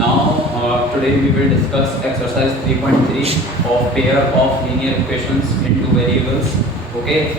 Today we will discuss exercise 3.3 of pair of linear equations in two variables. Okay,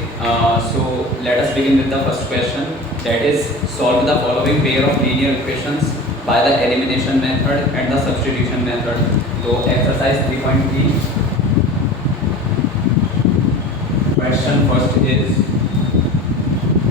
so let us begin with the first question, that is solve the following pair of linear equations by the elimination method and the substitution method. So exercise 3.3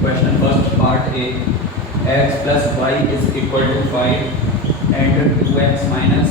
question first part A, x plus y is equal to 5 and 2x minus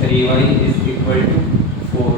3y is equal to 4.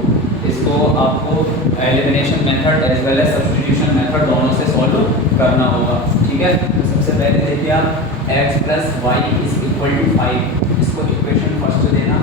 इसको आपको elimination method as well as substitution method दोनों से solve करना होगा. ठीक है, तो सबसे पहले देखिए आप x plus y is equal to 5, इसको इक्वेशन फर्स्ट देना.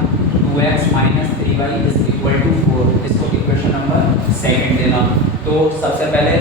2x minus 3y is equal to 4, इसको इक्वेशन नंबर सेकंड देना. तो सबसे पहले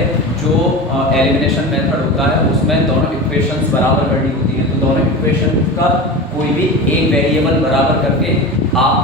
जो एलिमिनेशन मेथड होता है उसमें दोनों इक्वेशंस बराबर करनी होती हैं. तो दोनों इक्वेशन का कोई भी एक वेरिएबल बराबर करके आप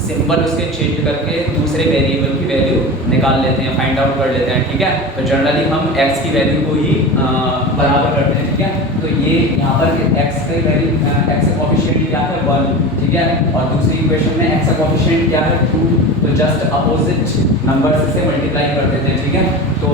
सिंबल उसके चेंज करके दूसरे वेरिएबल की वैल्यू निकाल लेते हैं, फाइंड आउट कर लेते हैं. ठीक है, तो जनरली हम x की वैल्यू को ही बराबर करते हैं. ठीक है, तो ये यहाँ पर x की वैल्यू x का कोएफिशिएंट क्या है 1. ठीक है, और दूसरी इक्वेशन में x का कोएफिशिएंट क्या है 2. तो जस्ट अपोजिट नंबर से मल्टीप्लाई कर देते हैं. ठीक है, तो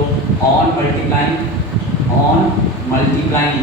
on multiplying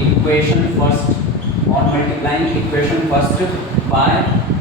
equation first by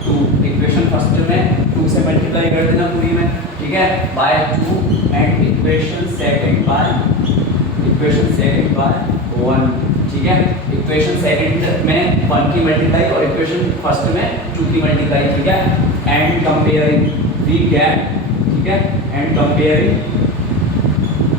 2, equation first में 2 से मल्टीप्लाई कर देना पूरी में. ठीक है, by 2 and equation second by 1. ठीक है, इक्वेशन सेकंड में 1 की मल्टीप्लाई और इक्वेशन फर्स्ट में 2 की मल्टीप्लाई. ठीक है, एंड कंपेयरिंग वी गेट. ठीक है, and comparing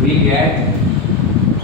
we get,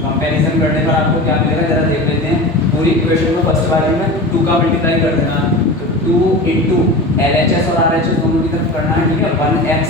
comparison करने पर आपको क्या मिलेगा जरा देख लेते हैं. पूरी इक्वेशन को फर्स्ट वाली में 2 का मल्टीप्लाई कर देना. तो 2 इंटू LHS और RHS दोनों की तरफ करना है. ठीक है, 1x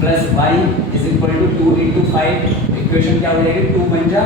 plus y is equal to 2 into 5. Equation क्या हो जाएगी 2 बन जा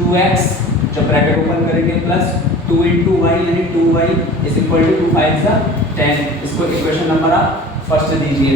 2x, जब ब्रैकेट ओपन करेंगे प्लस 2 इंटू y यानी 2y इज इक्वल टू 2 5 सा 10. इसको इक्वेशन नंबर आप फर्स्ट दीजिए.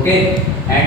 Okay, and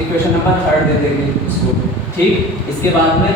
equation number third दे देंगे इसको. ठीक, इसके बाद में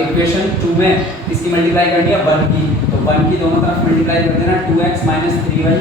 इक्वेशन 2 में किसकी मल्टीप्लाई करनी है 1 की. तो 1 की दोनों तरफ मल्टीप्लाई कर देना. 2x minus 3y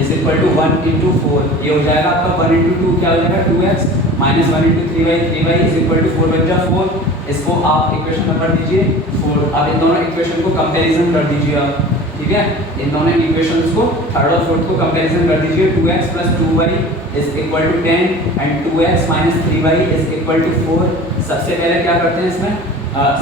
is equal to 1 into 4. ये हो जाएगा आपका 1 इंटू 2 क्या हो जाएगा 2x minus 1 into 3y is equal to 4 बन जा 4. इसको आप इक्वेशन नंबर दीजिए 4. अब इन दोनों इक्वेशन को कंपैरिजन कर दीजिए आप. ठीक है, इन दोनों इक्वेशंस को थर्ड और फोर्थ को कंपैरिजन कर दीजिए. 2x plus 2y is equal to 10 and 2x minus 3y is equal to 4. सबसे पहले क्या करते हैं इसमें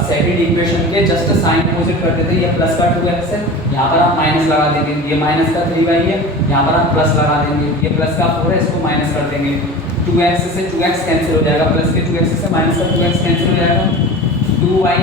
सेकंड इक्वेशन के जस्ट साइन अपोजिट कर देते हैं. ये प्लस का 2x है, यहाँ पर आप माइनस लगा देंगे. ये माइनस का 3y है, यहाँ पर आप प्लस लगा देंगे. ये प्लस का 4 है, इसको माइनस कर देंगे. 2x से 2x कैंसिल हो जाएगा, प्लस के 2x से माइनस का 2x कैंसिल हो जाएगा. 2y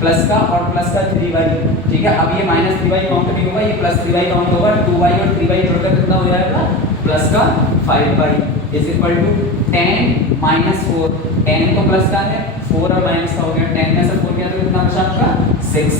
प्लस का और प्लस का 3y. ठीक है, अब ये माइनस 3y काउंट नहीं होगा, ये प्लस 3y काउंट होगा. 2y और 3y जोड़कर कितना हो जाएगा प्लस का 5y is equal to 10 minus 4. 10 तो प्लस का है, 4 और माइनस का हो गया. 10 में से 4 गया तो कितना बचा आपका 6.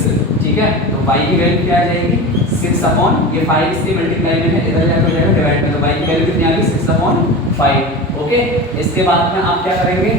ठीक है, तो y की वैल्यू क्या आ जाएगी 6 अपॉन ये 5 इसकी मल्टीप्लाई में है, इधर जाकर हो जाएगा डिवाइड में. तो y की वैल्यू कितनी आ गई 6 अपॉन 5. ओके, इसके बाद में आप क्या करेंगे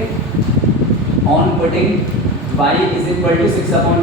on putting y is equal to 6 upon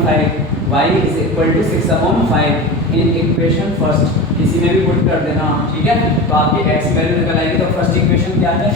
5 in equation first किसी में भी पुट कर देना. ठीक है, तो आपकी x वैल्यू निकल आएगी. तो फर्स्ट इक्वेशन क्या है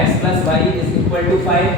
x plus y is equal to 5.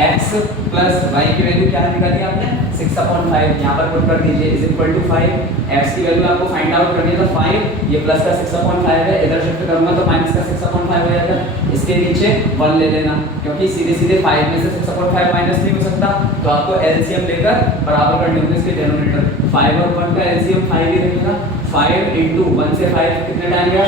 x plus y की वैल्यू क्या निकाली आपने 6 अपॉन 5, यहाँ पर पुट कर दीजिए इज इक्वल टू 5. x की वैल्यू आपको फाइंड आउट करनी है. तो 5 ये प्लस का 6 अपॉन 5 है, इधर शिफ्ट करूंगा तो माइनस का 6 अपॉन 5 हो जाएगा. इसके नीचे 1 ले लेना, क्योंकि सीधे 5 में से 6 अपॉन 5 माइनस नहीं हो सकता. तो आपको एलसीएम लेकर बराबर करनी होगी इसके डिनोमिनेटर. 5 और 1 का एलसीएम 5 ही रहेगा. 5 इंटू 1 से 5 कितने टाइम गया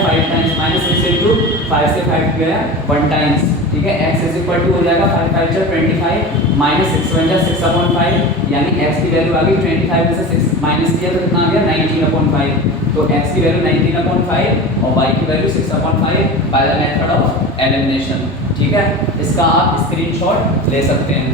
5 टाइम्स, माइनस 6 इंटू 5 से 5 गया 1 टाइम्स. ठीक है, x इज इक्वल टू हो जाएगा 5 5 जा 25 माइनस 6 बन जा 6 अपॉन 5. यानी x की वैल्यू आ गई 25 में से 6 माइनस किया तो कितना आ गया 19 अपॉन 5. तो x की वैल्यू 19 अपॉन 5 और y की value 6 upon 5 bye the method of elimination. ठीक है, इसका आप स्क्रीनशॉट ले सकते हैं.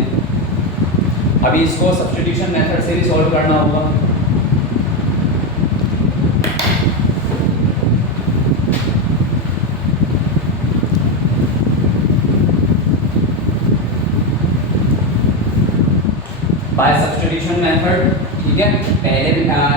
अभी इसको सब्स्टिट्यूशन मेथड से भी सॉल्व करना होगा. By substitution method. ठीक है, पहले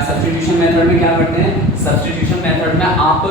सब्स्टिट्यूशन मेथड में क्या करते हैं, सब्स्टिट्यूशन मेथड मेथड में आप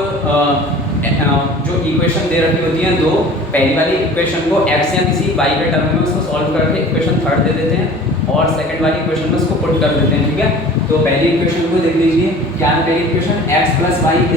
जो इक्वेशन दे रखी होती हैं दो, पहली वाली इक्वेशन को x या किसी y के टर्म में उसको सॉल्व करके इक्वेशन थर्ड दे देते हैं और सेकंड वाली इक्वेशन में उसको पुट कर देते हैं, ठीक है। तो पहली इक्वेशन को देख लीजिए, क्या है पहली इक्वेशन x + y =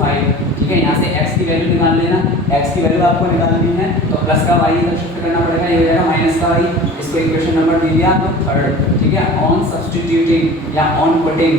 5, ठीक है। यहाँ से x की वैल्यू निकाल लेना, x की वैल्यू आपको निकालनी है तो प्लस का y इधर शिफ्ट करना पड़ेगा, ये हो जाएगा माइनस का y, इसको इक्वेशन नंबर दे दिया तो थर्ड, ठीक है। ऑन सब्स्टिट्यूटिंग या on putting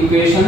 equation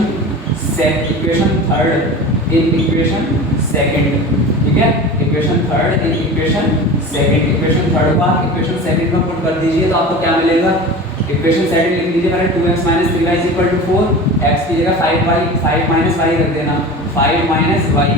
third in equation second, ठीक है। Equation third in equation second, equation third को आप इक्वेशन सेकंड में पुट कर दीजिए तो आपको क्या मिलेगा, इक्वेशन सेकंड लिख लीजिए पहले 2x - 3y = 4, x की जगह 5 - y रख देना, 5 - y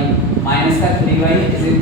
माइनस का 3y =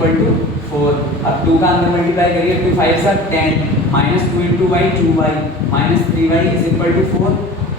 4। अब 2 का अंदर मल्टीप्लाई करिए, 2 5 = 10 -2 × y 2y -3y = 4।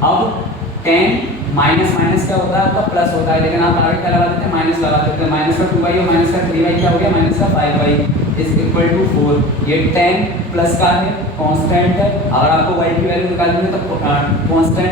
अब 10 माइनस क्या होता है आपका प्लस होता है, लेकिन आप आगे क्या लगा देते हैं, माइनस लगा देते हैं। माइनस का 2y और माइनस का 3y क्या हो गया, माइनस का 5y = 4। ये 10 प्लस का है, कांस्टेंट है। अगर आपको y की वैल्यू निकालनी है तो कांस्टेंट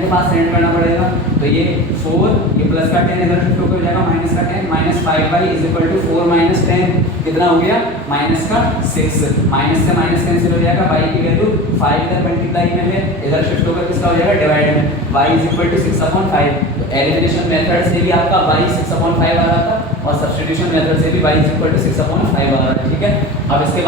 के पास सेंड करना पड़ेगा। तो ये 4, ये प्लस का 10 इधर शिफ्ट होकर हो जाएगा माइनस का 10 -5y = 4 - 10 कितना हो गया, माइनस का 6। माइनस से माइनस कैंसिल हो जाएगा, y की वैल्यू 5 इधर मल्टीप्लाई में है, इधर शिफ्ट होकर किसका हो जाएगा, डिवाइड में, y = 6/5। तो एलिमिनेशन मेथड से भी आपका y 6/5 आ रहा था और सब्स्टिट्यूशन मेथड से भी y = 6/5 आ रहा है, ठीक है। अब इसके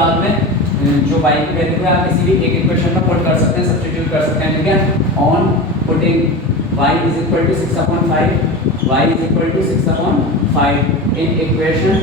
बाद में जो y की वैल्यू है आप किसी भी एक इक्वेशन में पुट कर सकते हैं, सब्स्टिट्यूट कर सकते हैं, ठीक है। On putting y = 6/5, y = 6/5 in equation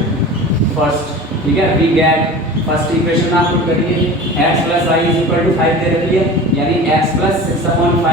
first, ठीक है। वी गेट फर्स्ट इक्वेशन आप पुट करिए, x + y = 5 दे रखी है, यानी x + 6/5 =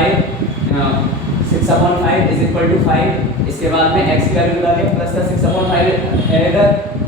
5। इसके बाद में x की वैल्यू निकाल के प्लस का 6/5 है,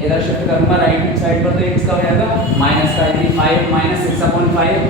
इधर शिफ्ट करूंगा राइट हैंड साइड पर तो ये किसका हो जाएगा, माइनस का, यानी 5 - 6/5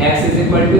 x =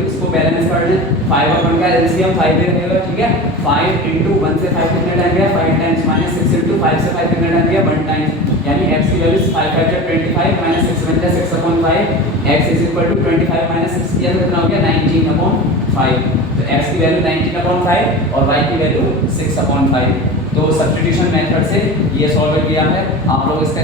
इसको बैलेंस कर दें, 5 और 1 का एलसीएम 5 रहेगा, ठीक है। 5 × 1 से 5 कितने टाइम गया, 5 टाइम्स, -6 × 5 से 5 कितने टाइम गया, 1 टाइम्स, यानी x की वैल्यू 5 × 25 -6 × 6/5 x = 25 - 6 किया तो कितना हो गया, 19/5। तो x की वैल्यू 19/5 और y की वैल्यू 6/5। तो सब्स्टिट्यूशन मेथड से ये सॉल्व किया है, आप लोग इसका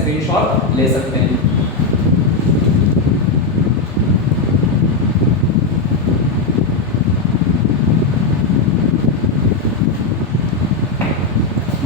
स्क्रीनशॉट ले सकते हैं।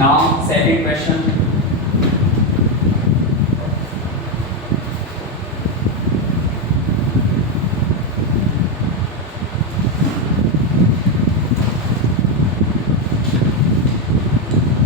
Now second question,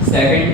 second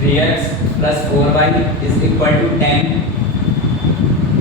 3x + 4y = 10,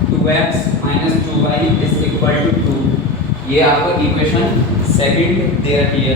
2x - 2y = 2। ये आपको इक्वेशन सेकंड दे रखी है,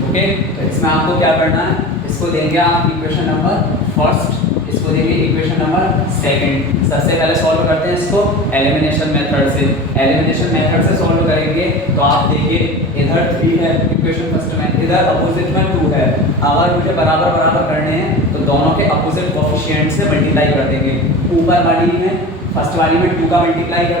ओके। तो इसमें आपको क्या करना है, इसको देंगे आप इक्वेशन नंबर फर्स्ट, इसको देंगे इक्वेशन नंबर सेकंड। सबसे पहले सॉल्व करते हैं इसको एलिमिनेशन मेथड से। एलिमिनेशन मेथड से सॉल्व करेंगे तो आप देखिए इधर 3 है इक्वेशन फर्स्ट में, इधर अपोजिट में 2 है। अगर मुझे बराबर करने हैं तो दोनों के अपोजिट कोएफिशिएंट से मल्टीप्लाई कर देंगे। ऊपर वाली में फर्स्ट वाली में 2 का मल्टीप्लाई कर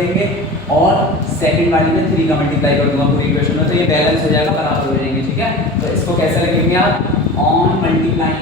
देंगे और सेकंड वाली में 3 का मल्टीप्लाई कर दूंगा पूरी इक्वेशन में, तो ये बैलेंस हो जाएगा, बराबर हो जाएंगे, ठीक है। तो इसको कैसे लिखेंगे आप, on multiplying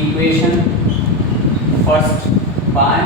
equation first by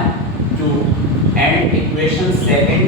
2 and equation second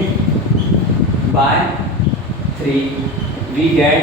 by 3 we get,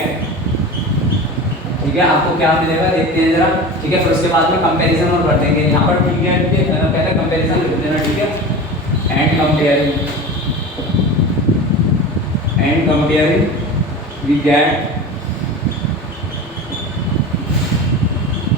ठीक है। आपको क्या मिलेगा देखते हैं जरा, ठीक है। फिर उसके बाद में कंपैरिजन और कर देंगे। यहाँ पर वी गेट के पहले कंपैरिजन लिख देना, ठीक है। एंड कंपेयरिंग वी गेट,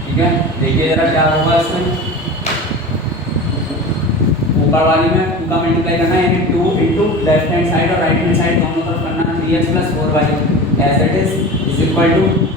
ठीक है। देखिए जरा क्या होगा इसमें, ऊपर वाली में 2 का मल्टीप्लाई करना है, यानी 2 × लेफ्ट हैंड साइड और राइट हैंड साइड दोनों तरफ करना है, 3x + 4y as it is =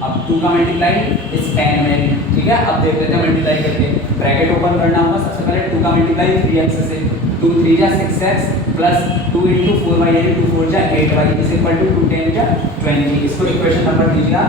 अब 2 का मल्टीप्लाई इस 10 में, ठीक है। अब देख लेते हैं मल्टीप्लाई करके, ब्रैकेट ओपन करना होगा, सबसे पहले 2 का मल्टीप्लाई 3x से, 2 × 3 = 6x प्लस 2 × 4y यानी 2 × 4 = 8y = 2 × 10 = 20। इसको इक्वेशन नंबर दीजिए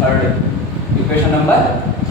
थर्ड, इक्वेशन नंबर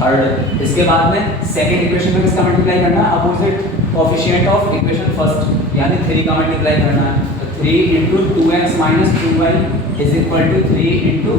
थर्ड। इसके बाद में सेकंड इक्वेशन में किसका मल्टीप्लाई करना है, opposite coefficient of equation first, यानी 3 का मल्टीप्लाई करना है। तो 3 into 2x minus 2y is equal to 3 into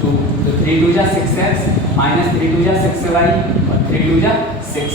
2, तो 3 2 जा 6x माइनस 3 2 जा 6y और 3 2 जा 6,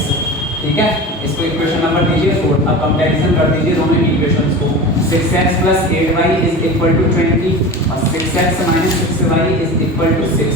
ठीक है। इसको इक्वेशन नंबर दीजिए 4। अब कंपैरिजन कर दीजिए दोनों इक्वेशंस को। 6x plus 8y is equal to 20 और 6x minus 6y is equal to 6।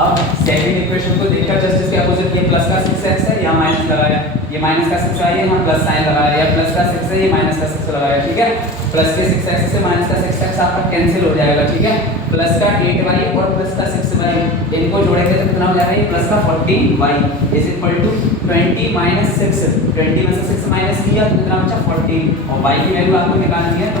अब सेकंड इक्वेशन को देखकर जस्ट इसके अपोजिट, ये प्लस का 6x है, यहाँ माइनस लगाया, ये माइनस का 6 है, यहाँ प्लस साइन लगाया, या प्लस का 6 है, ये माइनस का 6 लगाया, ठीक है। प्लस के 6x से माइनस का 6x आपका कैंसिल हो जाएगा, ठीक है। प्लस का 8y और प्लस का 6y इनको जोड़ेंगे तो कितना हो जाएगा, ये प्लस का 14y is equal to 20 minus 6, 20 में से 6 माइनस किया तो कितना बचा 14, और y की वैल्यू आपको निकालनी है तो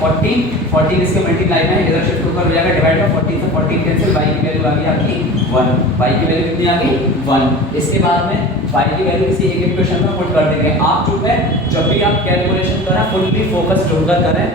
14 इसके मल्टीप्लाई में इधर शिफ्ट होकर हो जाएगा डिवाइड बाय 14 से 14 कैंसिल, y की वैल्यू आ गई आपकी 1, y की वैल्यू कितनी आ गई 1। इसके बाद में y की वैल्यू किसी एक इक्वेशन में पुट कर देंगे। आप चुप है, जब भी आप कैलकुलेशन करें फुल्ली फोकस्ड होकर करें।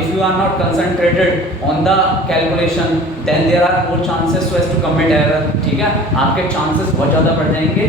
If you are not concentrated on the calculation, then there are more chances so as to commit error, ठीक है। आपके chances बहुत ज़्यादा बढ़ जाएंगे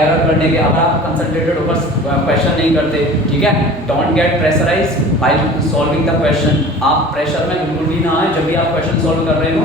error करने के, अगर आप concentrated होकर क्वेश्चन नहीं करते, ठीक है। Don't get pressurized while solving the question, आप प्रेशर में बिल्कुल भी ना आए जब भी आप क्वेश्चन सॉल्व कर रहे हो।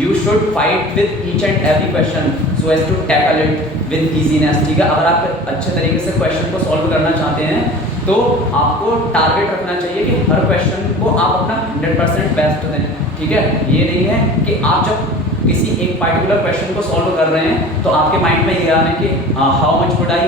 You should fight with each and every question so as to tackle it with easiness, ठीक है। अगर आप अच्छे तरीके से क्वेश्चन को सॉल्व करना चाहते हैं तो आपको टारगेट रखना चाहिए कि हर क्वेश्चन को आप अपना 100% बेस्ट दें, ठीक है। ये नहीं है कि आप जब किसी एक पार्टिकुलर क्वेश्चन को सॉल्व कर रहे हैं तो आपके माइंड में ये आ रहा है कि how much would I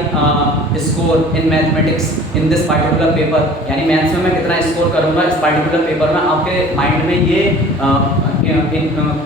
score in mathematics in this particular paper, यानी मैथ्स में मैं कितना स्कोर करूंगा इस पार्टिकुलर पेपर में। आपके माइंड में ये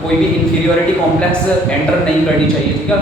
कोई भी इंफीरियोरिटी कॉम्प्लेक्स एंटर नहीं करनी चाहिए, ठीक है।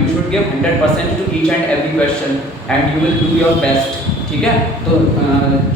You should give 100% to each and every question and you will do your best, ठीक है। तो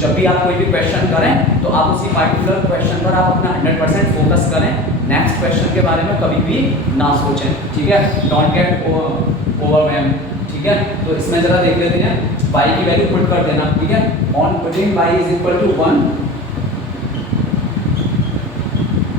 जब भी आप कोई भी क्वेश्चन करें तो आप उसी पार्टिकुलर क्वेश्चन पर आप अपना 100% फोकस करें, नेक्स्ट क्वेश्चन के बारे में कभी भी ना सोचें, ठीक है। डोंट गेट ओवरवेल्म, ठीक है। तो इसमें जरा देख लेते हैं, y की वैल्यू पुट कर देना, ठीक है। On putting y is equal to 1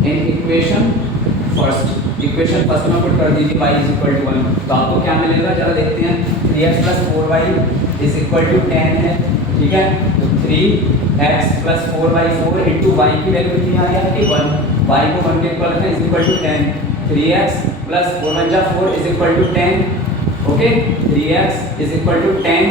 in equation first में पुट कर दीजिए y इज इक्वल टू 1, तो आपको क्या मिलेगा जरा देखते हैं। 3x plus 4y is equal to 10 है, ठीक है। तो 3x plus 4y into y की वैल्यू कितनी आ रही है आपकी 1, y को 1 के इक्वल रखें is equal to 10, 3x plus 4 1 जा 4 is equal to 10, okay. 3x is equal to 10,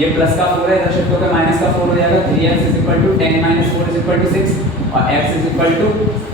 ये प्लस का 4 है, इधर शिफ्ट होकर माइनस का 4 हो जाएगा। 3x is equal to 10 minus 4 is equal to 6 और x इज इक्वल टू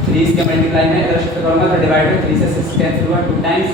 3 इसके मल्टीप्लाई में इधर शिफ्ट करूंगा तो डिवाइड बाय 3 से 6 कैंसिल हुआ, 2 टाइम्स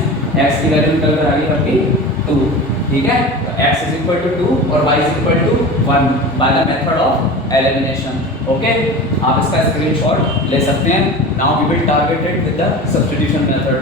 x की वैल्यू निकल कर आ गई आपकी 2, ठीक है। तो x इज इक्वल टू 2 और y is equal to 1 by the method of elimination, okay. आप इसका स्क्रीनशॉट ले सकते हैं। Now we will target it with the substitution method.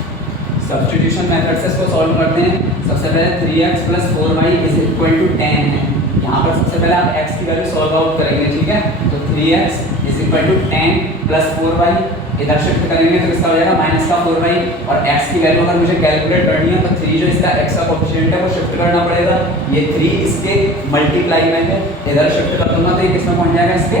Substitution method से इसको सॉल्व करते हैं। सबसे पहले 3x plus 4y is equal to 10 है, यहाँ पर सबसे पहले आप x की वैल्यू सॉल्व आउट करेंगे, ठीक है। तो 3x is equal to 10 plus 4y इधर शिफ्ट करेंगे तो किसका हो जाएगा माइनस का 4y, और x की वैल्यू अगर मुझे कैलकुलेट करनी है तो 3 जो इसका x का कोएफिशिएंट है वो शिफ्ट करना पड़ेगा। ये 3 इसके मल्टीप्लाई में है, इधर शिफ्ट कर दूंगा तो ये किसमें पहुंच जाएगा, इसके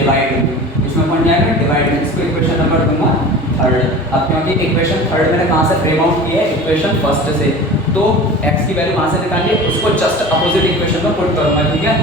डिवाइड में, इसमें पहुंच जाएगा डिवाइड में। इसको इक्वेशन नंबर दूंगा थर्ड। अब क्योंकि इक्वेशन थर्ड मैंने कहाँ से फ्रेम आउट किया है, इक्वेशन फर्स्ट से, तो x की वैल्यू वहाँ से निकालिए, उसको जस्ट अपोजिट इक्वेशन में पुट करूँगा, ठीक है।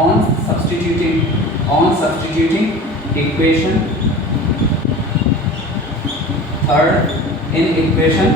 On substituting equation third in equation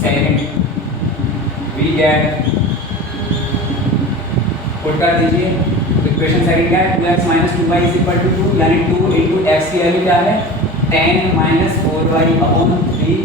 second we get, put कर दीजिए। इक्वेशन सेकंड क्या है, 2x minus 2y is equal to 2, यानी 2 इंटू एक्स की वैल्यू क्या है 10 minus 4y upon 3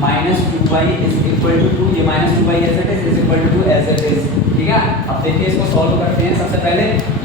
minus 2y is equal to 2, ये minus 2y as it is equal to 2 as it is, ठीक है। अब देखिए इसको सॉल्व करते हैं। सबसे पहले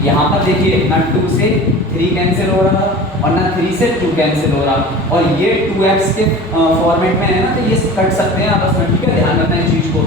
यहाँ पर देखिए ना 2 से 3 कैंसिल हो रहा और ना 3 से 2 कैंसिल हो रहा, और ये 2x के फॉर्मेट में है ना, तो ये कट सकते हैं आपस में, ठीक है। ध्यान रखना है इस चीज़ को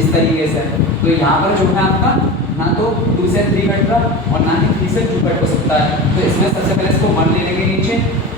इस तरीके से। तो यहाँ पर जो है आपका ना तो 2 से 3 कट रहा और ना ही 3 से 2 कट हो सकता है। तो इसमें सबसे पहले इसको 1 ले लेंगे नीचे,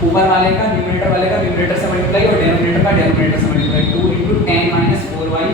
ऊपर वाले का न्यूमरेटर वाले का न्यूमरेटर से मल्टीप्लाई और डिनोमिनेटर का डिनोमिनेटर से multiply. 2 into 10 minus 4y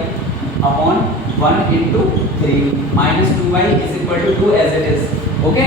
upon 1 into 3 minus 2y is equal to 2 as it is, okay.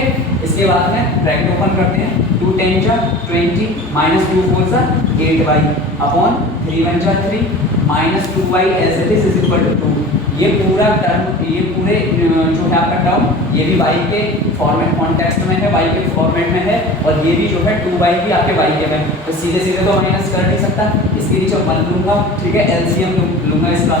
इसके बाद में ब्रैकेट ओपन करते हैं, 2 10 जा 20 माइनस 2 4 जा 8y अपॉन 3 1 जा 3 minus 2y as it is equal to 2। ये पूरा टर्म, ये पूरे जो है आपका टर्म, ये भी y के फॉर्मेट कॉन्टेक्स्ट में है, y के फॉर्मेट में है, और ये भी जो है 2y भी आपके y के में, तो सीधे सीधे तो माइनस कर नहीं सकता, इसके नीचे 1 लूंगा, ठीक है, एलसीएम लूंगा इसका,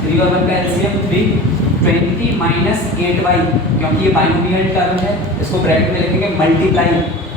3 और 1 का एलसीएम 3 20 माइनस 8y, क्योंकि ये बाइनोमियल टर्म है, इसको ब्रैकेट में लिखेंगे मल्टीप्लाई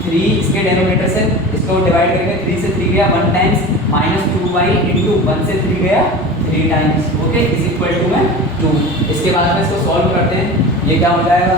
3 इसके डेनोमिनेटर से, इसको डिवाइड करेंगे, 3 से 3 गया 1 टाइम्स माइनस 2y इंटू 1 से 3 गया 3 times, okay, is equal to में 2। इसके बाद में इसको सॉल्व करते हैं, ये क्या हो जाएगा,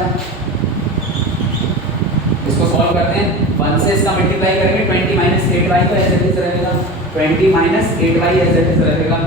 इसको सॉल्व करते हैं, 1 से इसका मल्टीप्लाई करेंगे 20 माइनस 8y तो ऐसे ही रहेगा, 20 माइनस 8y ऐसे ही रहेगा,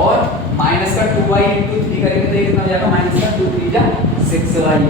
और माइनस का 2y इंटू 3 करेंगे तो ये कितना हो जाएगा, माइनस का 2 3 जा 6y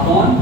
upon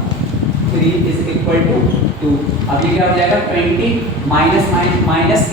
3 is equal to 2। अब ये क्या हो जाएगा, 20 माइनस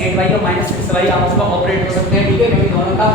8y और माइनस 6y आपस में ऑपरेट कर सकते हैं, ठीक है, क्योंकि दोनों का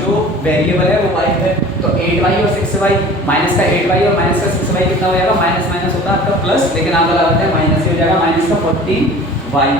जो वेरिएबल है वो y है, तो 8y और 6y, माइनस का 8y और माइनस का 6y कितना हो जाएगा, माइनस माइनस होता है आपका प्लस, लेकिन आप लगाते हैं माइनस ही हो जाएगा, माइनस का 14y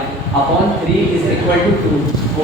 upon 3 is equal to 2,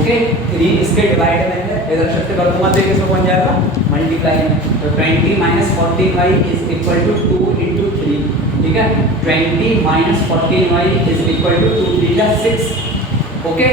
okay, 3 इसके डिवाइड में है, इधर शिफ्ट कर दूंगा तो ये किसको बन जाएगा, मल्टीप्लाई में, तो 20 minus 14y is equal to 2 into 3, ठीक है, 20 minus 14y is equal to 2 3 जा 6, ओके,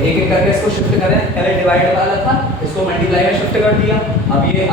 एक एक करके इसको शिफ्ट करें, पहले डिवाइड वाला था, इसको मल्टीप्लाई में शिफ्ट कर दिया, अब ये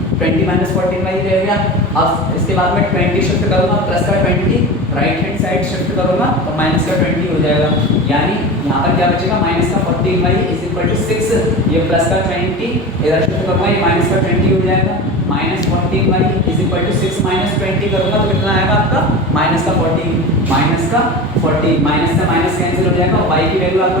20 माइनस 14y रह गया, अब इसके बाद में 20 शिफ्ट करूंगा, प्लस का 20 राइट हैंड साइड शिफ्ट करूंगा तो माइनस का 20 हो जाएगा, यानी यहाँ पर क्या बचेगा, माइनस का 14y इज इक्वल टू 6, ये प्लस का 20 इधर शिफ्ट करूंगा, ये माइनस का 20 हो जाएगा, minus 14y is equal to 6 minus 20 करूंगा तो कितना आएगा आपका, माइनस का 40, माइनस का 40, माइनस से माइनस कैंसिल हो जाएगा, और y की वैल्यू आपको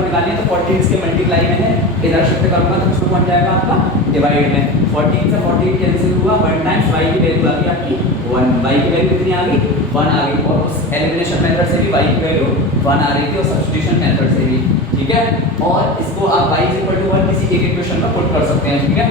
निकालनी है तो 14 इसके मल्टीप्लाई में है, इधर शिफ्ट करूंगा तो किसको बन जाएगा आपका, डिवाइड में, 14 से 14 कैंसिल हुआ, 1 टाइम्स y की वैल्यू आ गई आपकी 1, y की वैल्यू कितनी आ गई, 1 आ गई, और उस एलिमिनेशन मेथड से भी y की वैल्यू 1 आ रही थी, और सब्स्टिट्यूशन मेथड से भी, ठीक है, और इसको आप y इज इक्वल टू 1 किसी एक इक्वेशन में पुट कर सकते हैं, ठीक है,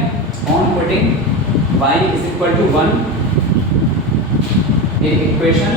on putting y is equal to 1 equation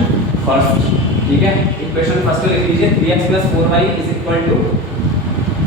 first, ठीक है, इक्वेशन फर्स्ट को लिख लीजिए, 3x plus 4y is equal to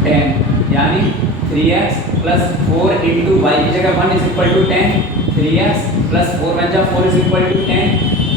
10, यानी 3x प्लस 4 इंटू y की जगह 1 is equal to 10, 3x plus 4 1 जा 4 is equal to 10,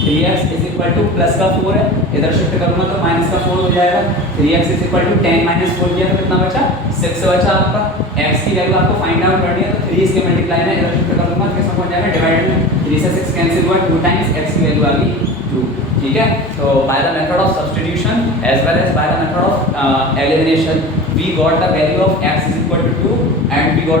3x is equal to plus का 4 है, इधर शिफ्ट करूंगा तो माइनस का 4 हो जाएगा, 3x is equal to 10 minus 4 किया तो कितना बचा, 6 बचा आपका, x की वैल्यू आपको फाइंड आउट करनी है, तो 3 इसके मल्टीप्लाई में इधर शिफ्ट कर दूंगा तो किसको पहुंच जाएगा, डिवाइड में, 3 से 6 कैंसिल हुआ, 2 टाइम्स x की वैल्यू आ गई 2, ठीक है, तो by the method of substitution as well as by the method of elimination we got the value of x is equal to 2 and we got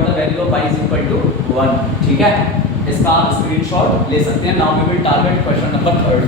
the value of y is equal to 1, ठीक है, इसका आप screenshot ले सकते हैं। Now we will target question number 3।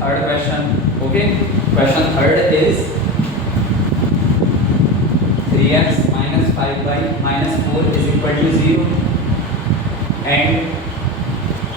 Third question, okay, question third is 3x minus 5y minus 4 is equal to 0 and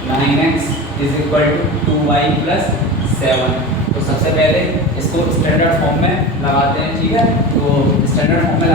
9x is equal to 2y plus 7। तो सबसे पहले इसको स्टैंडर्ड फॉर्म में लगाते हैं, ठीक है, तो स्टैंडर्ड फॉर्म में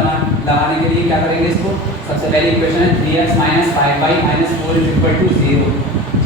लगाने के लिए क्या करेंगे, इसको सबसे पहले इक्वेशन है 3x minus 5y minus 4 is equal to 0,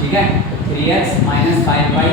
ठीक है, 3x minus 5y,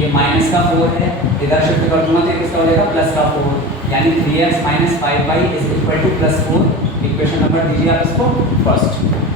ये माइनस का 4 है, इधर शिफ्ट कर दूंगा तो किसका हो जाएगा, प्लस का 4, यानी 3x minus 5y is equal to plus 4, equation number दीजिए आप इसको फर्स्ट,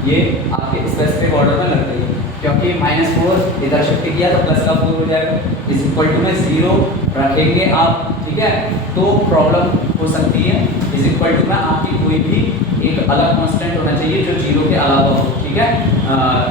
ये आपके स्पेसिफिक ऑर्डर में लग रही है, क्योंकि -4 इधर शिफ्ट किया तो प्लस का 4 हो जाएगा, इज इक्वल टू में 0 रखेंगे आप, ठीक है, तो प्रॉब्लम हो सकती है, इज इक्वल टू में आपकी कोई भी एक अलग कांस्टेंट होना चाहिए जो 0 के अलावा हो, ठीक है,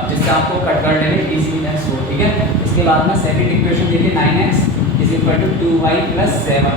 जिससे आपको कट कर लेने इजीनेस हो, ठीक है। इसके बाद में सेकंड इक्वेशन देखिए 9x is equal to 2y plus 7,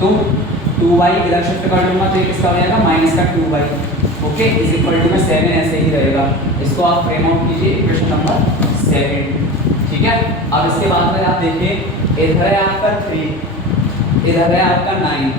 तो 2y इधर शिफ्ट कर लूँगा तो ये किसका हो जाएगा, माइनस का 2y, okay, is equal to में 7 ऐसे ही रहेगा, इसको आप फ्रेम आउट कीजिए इक्वेशन नंबर 7, ठीक है। अब इसके बाद में आप देखिए इधर है आपका 3, इधर है आपका 9,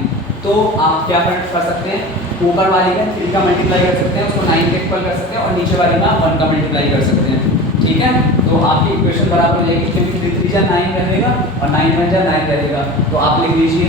तो आप क्या कर सकते हैं, ऊपर वाली का 3 का मल्टीप्लाई कर सकते हैं, उसको 9 के इक्वल कर सकते हैं, और नीचे वाले में आप 1 का मल्टीप्लाई कर सकते हैं, ठीक है। तो आपकी इक्वेशन बराबर हो जाएगी, क्योंकि 3 3 जा 9 रहेगा और 9 1 जा 9 रहेगा, तो आप लिख लीजिए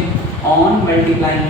on multiplying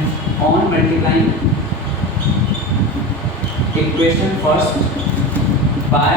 equation first by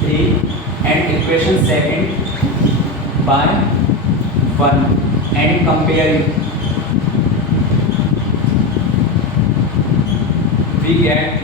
3 and equation second by 1 and comparing we get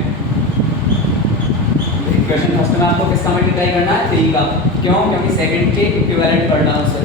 equation first में आपको किसका मल्टीप्लाई करना है 3 का, क्यों? क्योंकि सेकंड के इक्विवेलेंट करना है उसे,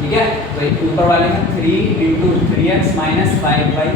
ठीक है। तो ऊपर वाले में 3 into 3x minus 5y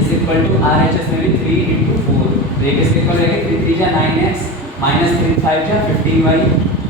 is equal to RHS में भी 3 इंटू 4, तो ये किसके इक्वल रहेगा 3 3 जा 9x माइनस 3 5 जा 15y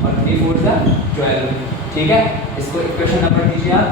और 3 4 जा 12, ठीक है। इसको इक्वेशन नंबर दीजिए आप,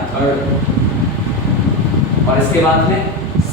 और इसके बाद में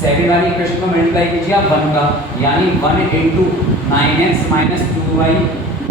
सेकंड वाली इक्वेशन को मल्टीप्लाई कीजिए आप 1 का, यानी 1 into 9x minus 2y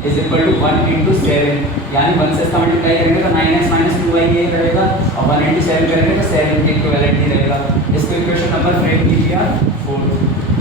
is equal to 1 into 7, यानी 1 से इसका मल्टीप्लाई करेंगे तो 9x माइनस 2y ये रहेगा, और 1 इंटू 7 करेंगे तो 7 के इक्विवेलेंट ही रहेगा। इसको इक्वेशन नंबर फ्रेम कीजिए आप 4,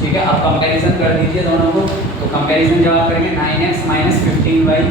ठीक है। अब कंपैरिजन कर दीजिए दोनों को, तो कंपैरिजन जब आप करेंगे 9x minus 15y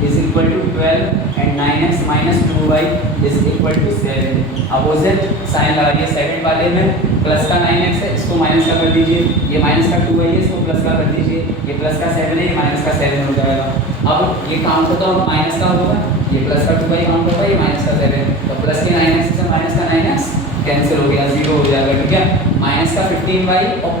is equal to 12 and 9x minus 2y is equal to 7। Opposite sign लगाइए, सेकंड वाले में प्लस का 9x है, इसको माइनस का कर दीजिए, ये माइनस का 2y है, इसको प्लस का कर दीजिए, ये प्लस का 7 है, ये माइनस का 7 हो जाएगा। अब ये काउंट होता है माइनस का होगा, ये प्लस का 2y काउंट होगा, ये माइनस का 7, तो प्लस के 9x से माइनस का 9x कैंसिल हो गया, 0 हो जाएगा, ठीक है। माइनस का 15y और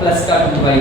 प्लस का 2y,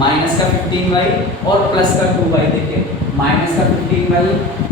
माइनस का 15y और प्लस का 2y, देखिए माइनस का 15y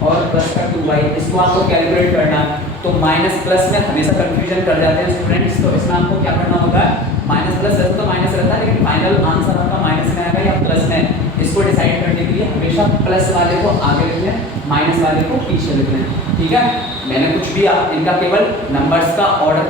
और प्लस का 2y, इसको आपको कैलकुलेट करना है। तो माइनस प्लस में हमेशा कंफ्यूजन कर जाते हैं स्टूडेंट्स, तो इसमें आपको क्या करना होगा, माइनस प्लस वैसे तो माइनस रहता है, लेकिन फाइनल आंसर आपका माइनस में आएगा या प्लस में, इसको डिसाइड करने के लिए हमेशा प्लस वाले को आगे लिख लें, माइनस वाले को पीछे लिख लें, ठीक है। मैंने कुछ भी इनका केवल नंबर्स का ऑर्डर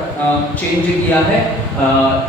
चेंज किया है,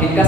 इनका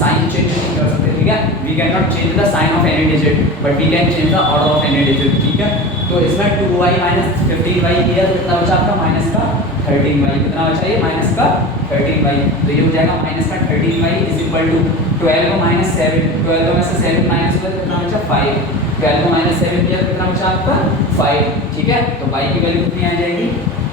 साइन चेंज नहीं कर सकते, ठीक है। We can not change the sign of any digit but we can change the order of any digit, ठीक है। तो इसमें 2y माइनस 15y किया तो कितना बचा आपका माइनस का 13y, कितना बचा ये माइनस का 13y, तो ये हो जाएगा माइनस का 13y is equal to 12 minus 7, 12 में से 7 माइनस हुआ कितना बचा 5, 12 माइनस 7 किया कितना बचा आपका 5, ठीक है। तो y की वैल्यू कितनी आ जाएगी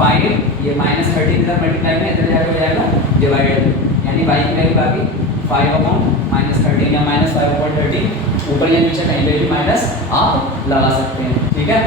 5, ये माइनस 13 इधर मल्टीप्लाई में इधर जाएगा हो जाएगा डिवाइड, यानी y की वैल्यू आ गई 5 अपॉन माइनस 13 या माइनस 5 अपॉन 13, ऊपर या नीचे कहीं पे भी माइनस आप लगा सकते हैं, ठीक है।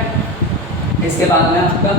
इसके बाद में आपका,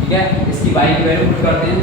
ठीक है, इसकी y की वैल्यू पुट करते हैं,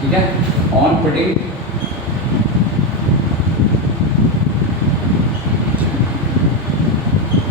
ठीक है। On putting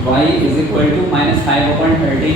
y is equal to minus 5 upon 13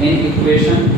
in equation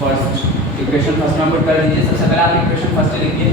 first, equation first में पुट कर दीजिए। सबसे पहले आप इक्वेशन फर्स्ट लिखिए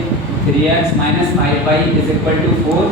3x minus 5y is equal to 4,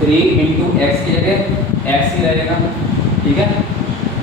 3 into x की जगह x ही रहेगा, ठीक है,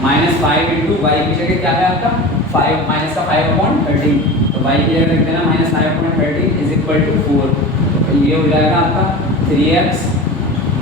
माइनस 5 इंटू वाई की जगह क्या है आपका 5, माइनस का 5 अपॉन 13, तो y की जगह लिख देना minus 5 upon 13 is equal to 4, तो ये हो जाएगा आपका 3x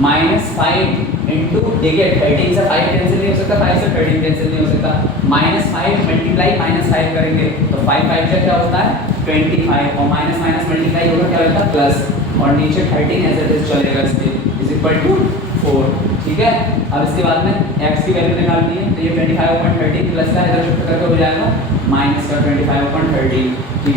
माइनस 5 इंटू, देखिए 13 से 5 कैंसिल नहीं हो सकता, 5 से 13 कैंसिल नहीं हो सकता, माइनस 5 मल्टीप्लाई माइनस 5 करेंगे तो 5 5 से क्या होता है 25, और माइनस माइनस मल्टीप्लाई होगा क्या होता है प्लस, और नीचे 13 एज इट इज चलेगा इसके इज इक्वल टू 4, ठीक है। अब इसके बाद में x की वैल्यू निकालनी है, तो ये 25/13 प्लस का इधर शिफ्ट करके हो जाएगा माइनस का 25/13, ठीक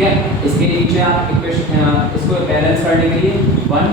है। इसके नीचे आप इक्वेशन इसको बैलेंस करने के लिए 1,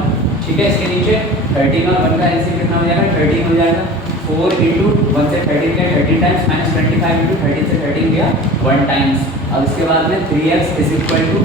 ठीक है, इसके नीचे 13 और 1 का एलसीएम कितना हो जाएगा 13 हो जाएगा, 4 इंटू 1 से 13 गया 13 टाइम्स माइनस 25 इंटू 13 से 13 गया 1 टाइम्स। अब इसके बाद में 3x इज इक्वल टू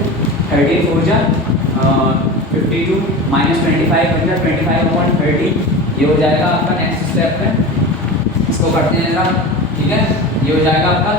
13 4 जा 52 माइनस 25 हो गया 25/13, ये हो जाएगा आपका नेक्स्ट स्टेप में, इसको करते हैं जरा, ठीक है। ये हो जाएगा आपका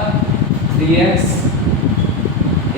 3x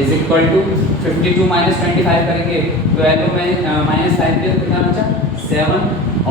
is equal to 52 minus 25 करेंगे 12 में माइनस 5 किया तो कितना बचा 7,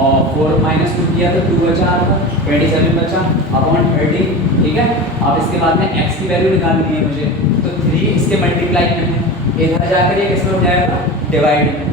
और 4 माइनस 2 किया तो 2 बचा आपका 27 बचा अपॉन 13, ठीक है। अब इसके बाद में x की वैल्यू निकालनी है मुझे, तो 3 इसके मल्टीप्लाई में है, इधर जाकर ये किसमें हो जाएगा डिवाइड में,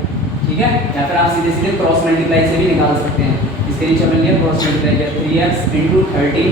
ठीक है, या फिर आप सीधे सीधे क्रॉस मल्टीप्लाई से भी निकाल सकते हैं। इसके नीचे बन गया क्रॉस मल्टीप्लाई किया 3x into 13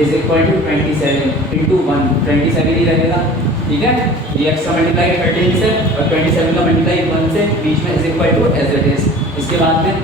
is equal to 27 into 1, 27 ही रहेगा, ठीक है। ये x का मल्टीप्लाई 13 से और 27 का मल्टीप्लाई 1 से, बीच में is equal to as it is. इसके बाद में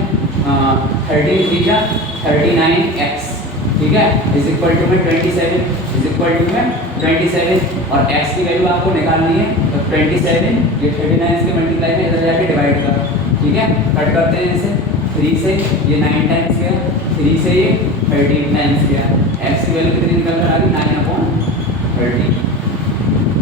13 3 39x, ठीक है, इज इक्वल टू में 27 इज इक्वल टू में 27, और x की वैल्यू आपको निकालनी है, तो 27 ये 39 के मल्टीप्लाई में इधर जाके डिवाइड करो, ठीक है। कट करते हैं इसे, 3 से ये 9 टाइम्स गया, 3 से ये 13 टाइम्स गया। x की वैल्यू कितनी निकल कर आ गई 9/13।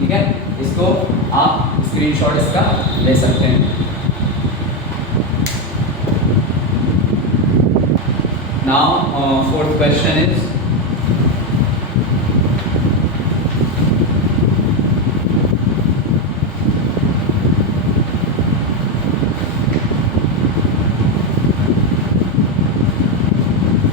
ठीक है, इसको आप स्क्रीनशॉट इसका ले सकते हैं। Now fourth question is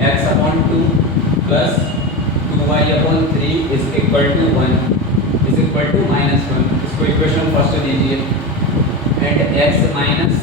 x upon 2 plus 2y upon 3 is equal to 1 is equal to -1। इसको इक्वेशन फर्स्ट लीजिए। And x minus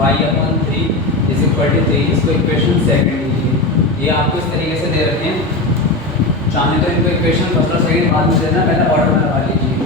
y upon 3 is equal to 3, इसको इक्वेशन सेकंड लीजिए। ये आपको इस तरीके से दे रखे हैं, चाहे तो इनको इक्वेशन फर्स्ट और सेकंड बाद में देना, पहले ऑर्डर में लगा लीजिए।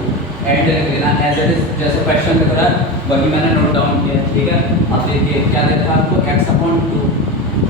एंड लिख देना एज इट इज, जैसे क्वेश्चन दिख रहा है वही मैंने नोट डाउन किया। ठीक है, अब देखिए क्या देता है आपको, x upon 2,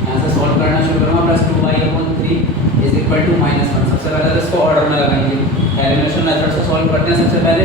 यहाँ से सॉल्व करना शुरू करूँगा, plus 2y upon 3 is equal to -1। सबसे पहले तो इसको ऑर्डर में लगाएंगे, एलिमिनेशन मेथड से सॉल्व करते हैं। सबसे पहले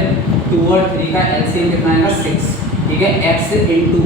2 और 3 का एलसीएम कितना आएगा 6। ठीक है, x इंटू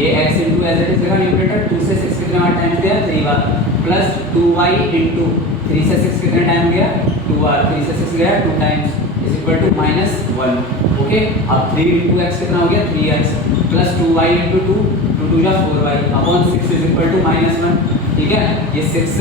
ये x into as it is देखा न्यूमरेटर, 2 से 6 कितने बार टाइम्स गया 3 बार, प्लस 2y इंटू 3 से 6 कितने टाइम गया 2 बार, 3 से 6 गया 2 times is equal to -1। Okay, अब 3 इंटू x कितना हो गया 3x, प्लस 2y इंटू 2, 2 2 जा 4y upon 6 is equal to -1। ठीक है, ये 6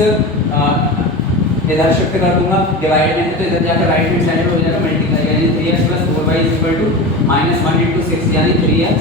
इधर शिफ्ट कर दूंगा, डिवाइड में है तो इधर जाकर राइट हैंड साइड हो जाएगा मल्टीप्लाई, यानी 3x plus 4y is equal to -1 into 6, यानी 3x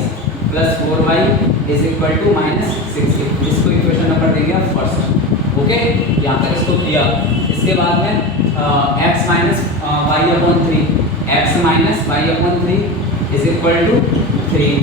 plus 4y is equal to -6। इसको इक्वेशन नंबर देंगे आप फर्स्ट। ओके, यहाँ तक इसको किया। इसके बाद में x minus y upon 3 is equal to 3।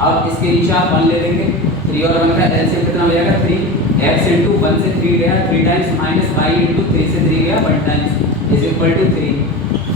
अब इसके नीचे आप 1 ले लेंगे, 3 और 1 का एलसीएम कितना हो जाएगा 3, x इंटू 1 से 3 गया 3 टाइम्स, माइनस y इंटू 3 से 3 गया 1 times is equal to 3।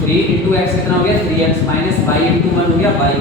3 into x कितना हो गया 3x, माइनस y इंटू 1 हो गया y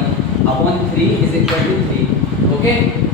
upon 3 is equal to 3। Okay,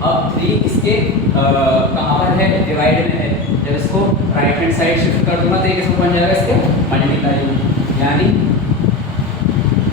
अब 3 इसके कहाँ पर है, डिवाइड में है। जब इसको राइट हैंड साइड शिफ्ट कर दूंगा तो ये किसको बन जाएगा इसके मल्टीप्लाई, यानी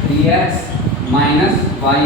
3x minus y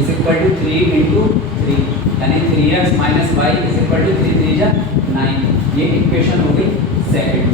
is equal to 3 into 3, यानी 3x minus y is equal to 3 3 जा 9। ये इक्वेशन हो गई सेकंड।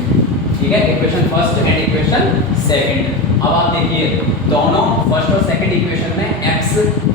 ठीक है, equation first and equation second. अब आप देखिए दोनों फर्स्ट और सेकंड इक्वेशन में x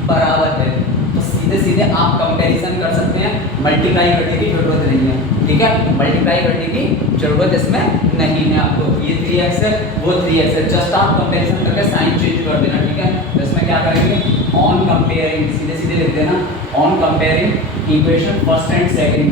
बराबर है, तो सीधे सीधे आप कंपैरिजन कर सकते हैं, मल्टीप्लाई करने की जरूरत नहीं है। ठीक है, मल्टीप्लाई करने की जरूरत इसमें नहीं है आपको। ये 3x है वो 3x है, जस्ट आप कंपैरिजन करके साइन चेंज कर देना। ठीक है, तो इसमें क्या करेंगे, ऑन कंपेयरिंग, सीधे सीधे लिख देना, on comparing equation first and second,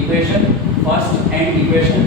equation first and equation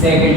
second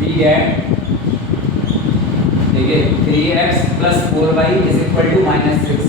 we get, देखिए 3x plus 4y is equal to -6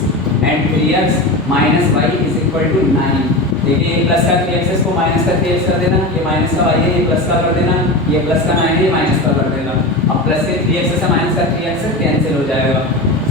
and 3x minus y is equal to 9। देखिए ये प्लस का 3x है, इसको माइनस का 3x कर देना, ये माइनस का y है, ये प्लस का कर देना, ये प्लस का 9 है, ये माइनस का कर देना। अब प्लस के 3x से माइनस का 3x से कैंसिल हो जाएगा।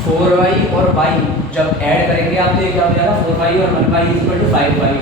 4y और y जब ऐड करेंगे आप तो ये क्या हो जाएगा 4y और 1y is equal to 5y,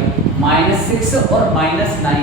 -6 और -9,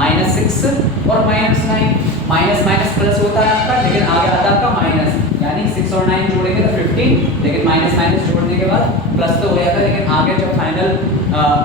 -6 और -9, माइनस माइनस प्लस होता है आपका, लेकिन आगे आता है आपका माइनस, यानी 6 और 9 जोड़ेंगे तो 15, लेकिन माइनस माइनस जोड़ने के बाद प्लस तो हो जाता है, लेकिन आगे जब फाइनल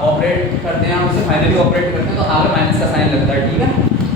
ऑपरेट करते हैं उसे फाइनली ऑपरेट करते हैं तो आगे माइनस का साइन लगता है। ठीक है,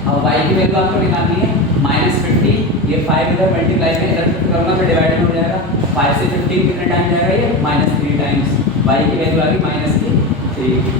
अब y की वैल्यू आपको निकालनी है -50, ये 5 इधर मल्टीप्लाई में इधर करूँगा तो डिवाइड में हो जाएगा, 5 से 15 कितने टाइम जाएगा ये -3 टाइम्स, y की वैल्यू आ गई -3,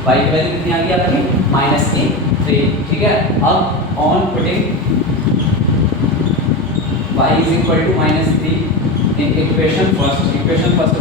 y की वैल्यू कितनी आ गई आपकी -3। ठीक है, अब on putting y is equal to -3 in equation first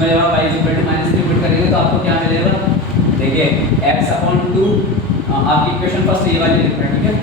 में जब आप y is equal to -3 put करेंगे तो आपको क्या मिलेगा, देखिए x अपॉन 2, आपकी इक्वेशन फर्स्ट ये वाली लिखना है। ठीक है,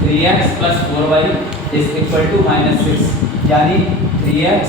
3x plus 4y is equal to -6, यानी 3x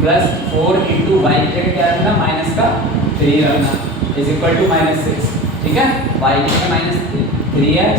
प्लस 4 इंटू वाई की जगह क्या रखना, माइनस का 3 रखना इज इक्वल टू -6। ठीक है, y की जगह -3x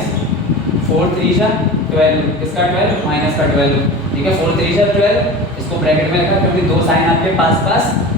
4 3 जा 12, किसका 12 माइनस का 12। ठीक है, 4 3 जा 12, इसको ब्रैकेट में रखा क्योंकि दो साइन आपके पास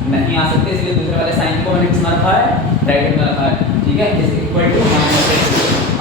नहीं आ सकते, इसलिए दूसरे वाले साइन को मैंने किसमें रखा है, ब्रैकेट में रखा है। ठीक है, इज इक्वल टू -6।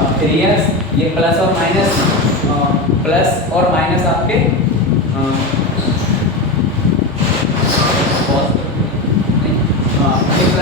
अब 3x ये प्लस और माइनस आपके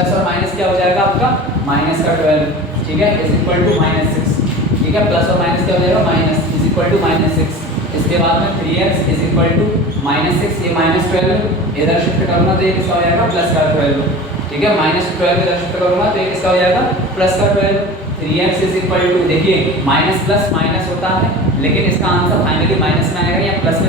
प्लस और माइनस क्या हो जाएगा आपका, माइनस का 12, ठीक है, इज इक्वल टू -6, ठीक है, प्लस और माइनस क्या हो जाएगा, माइनस इज इक्वल टू -6। इसके बाद में 3x इज इक्वल टू -6, ये -12 इधर शिफ्ट करूंगा तो ये किसका हो जाएगा, प्लस का 12, ठीक है, -12 इधर शिफ्ट करूंगा तो ये किसका हो जाएगा, प्लस का 12। 3x इज इक्वल टू, देखिए माइनस प्लस माइनस होता है, लेकिन इसका आंसर फाइनली माइनस में आएगा या प्लस में,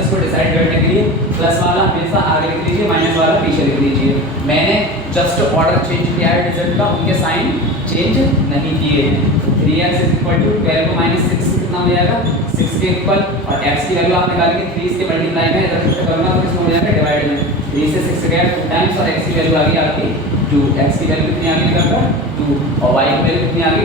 इसको डिसाइड करने के लिए प्लस वाला हमेशा आगे लिख लीजिए, माइनस वाला पीछे लिख लीजिए। मैंने जस्ट ऑर्डर चेंज किया है रिजल्ट का, उनके साइन चेंज नहीं किए हैं। 3x इज इक्वल टू 12 को -6 कितना हो जाएगा, 6 के इक्वल, और x की वैल्यू आप निकालेंगे 3 इसके मल्टीप्लाई में, इधर शिफ्ट करूंगा तो किसमें हो जाएगा, डिवाइड में। 3 से 6 गया 2 टाइम्स, और x की वैल्यू आ गई आपकी 2, x की वैल्यू कितनी आ गई निकल कर 2, और y की वैल्यू कितनी आ गई,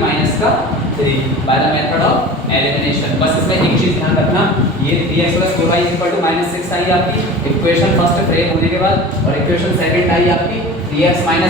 -3 bye the method of elimination. बस इसमें एक चीज ध्यान रखना, ये 3x + 4y = -6 आई आपकी इक्वेशन फर्स्ट फ्रेम होने के बाद, और इक्वेशन सेकंड आई आपकी 3x - y =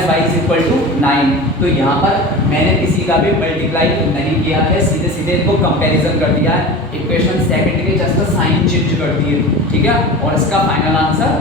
9। तो यहाँ पर मैंने किसी का भी मल्टीप्लाई नहीं किया है, सीधे सीधे इनको कंपैरिजन कर दिया है, इक्वेशन सेकंड के जस्ट साइन चेंज कर दिए, ठीक है, और इसका फाइनल आंसर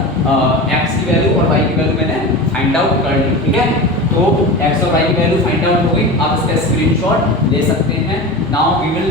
x की वैल्यू और y की वैल्यू मैंने फाइंड आउट कर ली, ठीक है। तो x और y की वैल्यू फाइंड आउट हो गई, आप इसका स्क्रीनशॉट ले सकते हैं। Now we will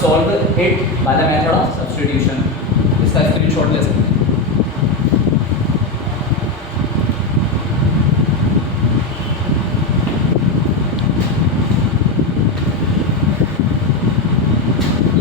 solve it by the method of substitution, इसका स्क्रीनशॉट ले सकते हैं।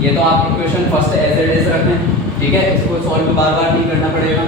ये तो आप equation first as it is रखें, ठीक है, इसको सॉल्व बार बार नहीं करना पड़ेगा,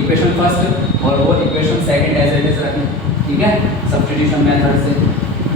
इक्वेशन फर्स्ट और वो equation second as it is रखें, ठीक है, सब्स्टिट्यूशन मेथड से।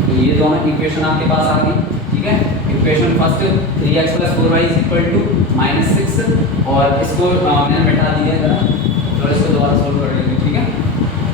तो ये दोनों इक्वेशन आपके पास आ गई, ठीक है। इक्वेशन फर्स्ट 3x + 4y = -6, और इसको मैंने मिटा दिया है जरा, तो इसको दोबारा सॉल्व कर लेंगे, ठीक है।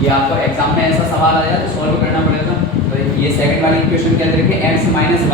ये आपको एग्जाम में ऐसा सवाल आया तो सॉल्व करना पड़ेगा। तो ये सेकंड वाली इक्वेशन के अंदर के x - y/3 =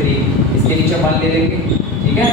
3, इसके नीचे 1 ले लेंगे, ठीक है,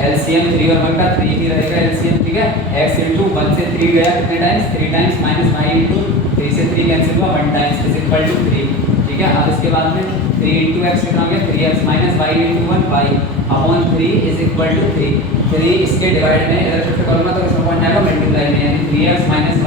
एलसीएम 3 और 1 का 3 ही रहेगा एलसीएम, ठीक है, x * 1 से 3 गया कितने टाइम्स, 3 टाइम्स, -y * 3 से 3 कैंसिल हुआ 1 टाइम्स = 3, ठीक है। अब इसके बाद में 3 × x कितना हो गया, 3x - y * 1 y/3 = 3, 3 इसके डिवाइड में इधर शिफ्ट करूंगा तो इसमें पहुंच जाएगा मल्टीप्लाई में, यानी 3x - y =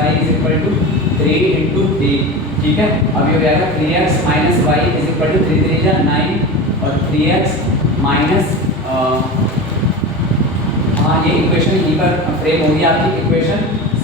3 × 3, ठीक है। अब ये हो जाएगा 3x - y = 3 3 जा 9, और 3x माइनस हाँ ये इक्वेशन यहीं पर फ्रेम होगी आपकी इक्वेशन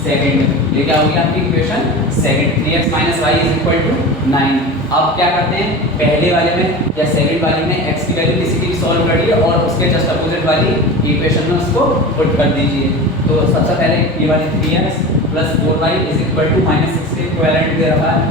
सेकंड, ये क्या होगी आपकी इक्वेशन सेकंड, 3x - y = 9। अब क्या करते हैं, पहले वाले में या सेकंड वाले में x की वैल्यू किसी की सॉल्व करिए और उसके जस्ट अपोजिट वाली इक्वेशन में उसको पुट कर दीजिए। तो सबसे पहले ये वाली 3x + 4y = -6 के इक्विवेलेंट दे रहा है,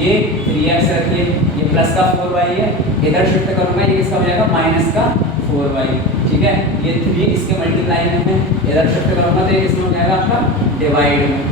ये 3x रखिए, ये प्लस का 4y है, इधर शिफ्ट करूंगा ये किसका हो जाएगा, माइनस का 4y, ठीक है। ये 3 इसके मल्टीप्लाई में है, इधर शिफ्ट करूंगा तो ये किसमें हो जाएगा आपका डिवाइड में,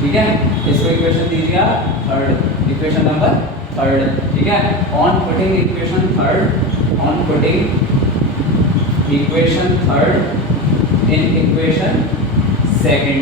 ठीक है। इसको इक्वेशन दीजिए आप थर्ड, इक्वेशन नंबर थर्ड, ठीक है। On putting equation third, on putting equation third in equation second,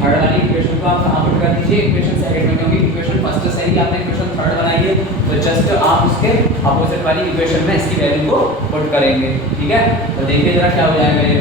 third वाली इक्वेशन को आप कहाँ पुट कर दीजिए, इक्वेशन सेकंड में, क्योंकि इक्वेशन फर्स्ट से ही आपने इक्वेशन थर्ड बनाई है, तो जस्ट आप उसके अपोजिट वाली इक्वेशन में इसकी वैल्यू को पुट करेंगे, ठीक है। तो देखिए जरा क्या हो जाएगा, ये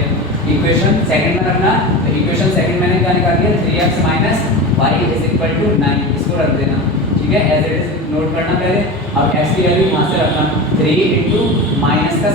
इक्वेशन सेकंड में रखना, तो इक्वेशन सेकंड मैंने क्या निकाल दिया, 3x - y = 9, इसको रख देना, ठीक है, एज इट इज नोट करना पहले। अब x की वैल्यू यहाँ से रखना, 3 × -6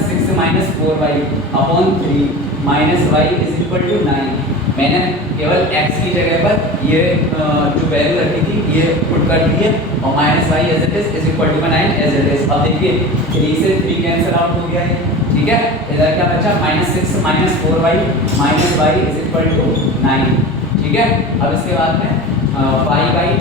- 4y/3 -y = 9। मैंने केवल x की जगह पर ये जो वैल्यू रखी थी ये पुट कर दी है, और -y as it is = 9 as it is. अब देखिए 3 से 3 कैंसिल आउट हो गया है, ठीक है, इधर क्या बचा, -6 - 4y -y = 9, ठीक है। अब इसके बाद में y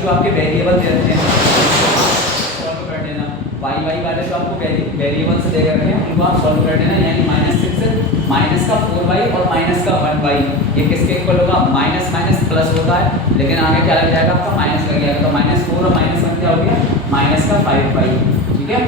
जो आपके वेरिएबल दे रखे हैं सॉल्व कर देना, y वाले जो आपको वेरिएबल्स दे रखे हैं उनको आप सॉल्व कर देना, यानी -6 माइनस का 4y और माइनस का 1y, ये किसके इक्वल होगा, माइनस माइनस प्लस होता है, लेकिन आगे क्या लग जाएगा आपका, माइनस लग जाएगा, तो -4 और -1 क्या हो गया, माइनस का 5y, ठीक है।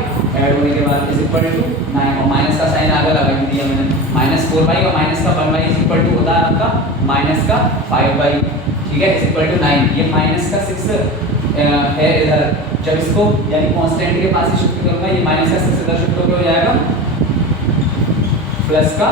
ऐड होने के बाद = 9, और माइनस का साइन आगे लगा दिया मैंने, -4y और माइनस का 1y = होता है आपका माइनस का 5y, ठीक है, = 9। ये माइनस का 6 है इधर, जब इसको यानी कांस्टेंट के पास ही शिफ्ट करूंगा, ये माइनस का 6 इधर शिफ्ट हो जाएगा प्लस का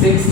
6,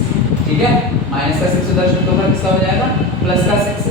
ठीक है, माइनस का 6 इधर शिफ्ट होकर किसका हो जाएगा, प्लस का 6,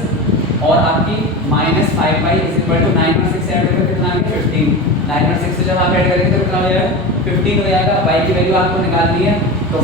और आपकी -5y इज इक्वल टू 9 और 6 ऐड करके कितना आ गया 15। 9 और 6 से जब आप ऐड करेंगे तो कितना हो जाएगा 15 हो जाएगा। y की वैल्यू आपको निकालनी है तो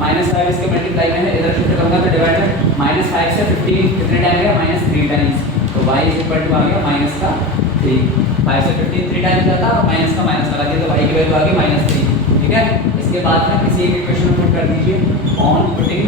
-5 इसके मल्टीप्लाई में है, इधर शिफ्ट करूंगा तो डिवाइड में -5 से 15 कितने टाइम गया -3 टाइम्स, तो y इज इक्वल टू आ गया -3। 5 से 15 3 टाइम्स जाता और माइनस का माइनस लगा दिया तो y की वैल्यू आ गई -3। ठीक है, इसके बाद में किसी एक इक्वेशन में पुट कर दीजिए on putting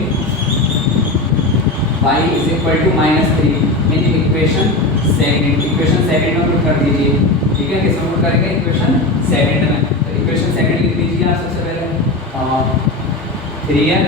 y is equal to -3 in equation second में पुट कर दीजिए। ठीक है, किस में पुट करेंगे इक्वेशन सेकंड में, तो इक्वेशन सेकंड लिख दीजिए आप सबसे पहले 3x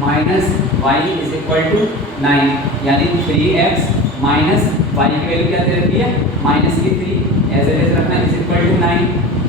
minus y is equal to 9, यानी 3x माइनस y की वैल्यू क्या दे रखी है -3 एज इट इज रखना इज इक्वल टू 9।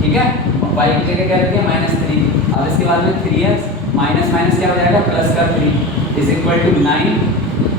ठीक है, y की जगह क्या रखी है -3। अब इसके बाद में 3x माइनस माइनस क्या हो जाएगा प्लस का 3 इज इक्वल टू 9।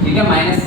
ठीक है, माइनस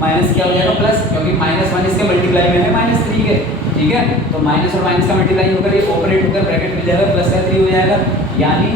माइनस क्या हो जाएगा प्लस, क्योंकि -1 इसके मल्टीप्लाई में है -3 के। ठीक है, तो माइनस और माइनस का मल्टीप्लाई होकर ये ऑपरेट होकर ब्रैकेट मिल जाएगा प्लस का 3 हो जाएगा, यानी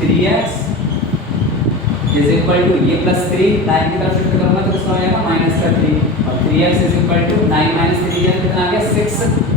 3x इज इक्वल टू ये +3 9 की तरफ शिफ्ट करूंगा तो कितना हो जाएगा -3 और 3x इज इक्वल टू 9 - 3 कितना आ गया 6।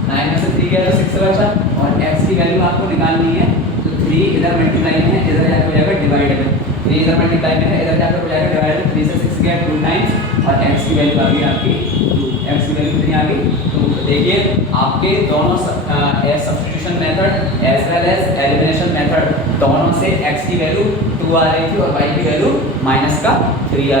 9 में से 3 गया तो 6 बचा और x की वैल्यू आपको निकालनी है, तो 3 इधर मल्टीप्लाई में है, इधर जाकर हो जाएगा डिवाइड में। 3 इधर मल्टीप्लाई में है, इधर जाकर हो जाएगा डिवाइड। 3 से 6 गया 2 टाइम्स और x की वैल्यू आ गई आपकी 2। x की वैल्यू कितनी आ गई 2। देखिए आपके दोनों substitution method as well as elimination method दोनों से x की वैल्यू 2 आ रही थी और y की वैल्यू -3 आ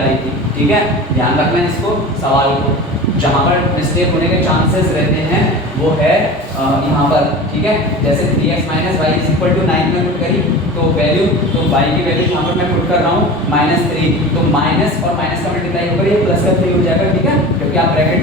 रही थी। ठीक है, ध्यान रखना इसको सवाल को, जहाँ पर मिस्टेक होने के चांसेस रहते हैं वो है यहाँ पर। ठीक है, जैसे 3x minus y is equal to 9 में पुट करी तो वैल्यू, तो y की वैल्यू यहाँ पर मैं पुट कर रहा हूँ -3, तो माइनस और माइनस का मल्टीप्लाई होकर ये प्लस का 3 हो जाएगा। ठीक है, क्योंकि आप ब्रैकेट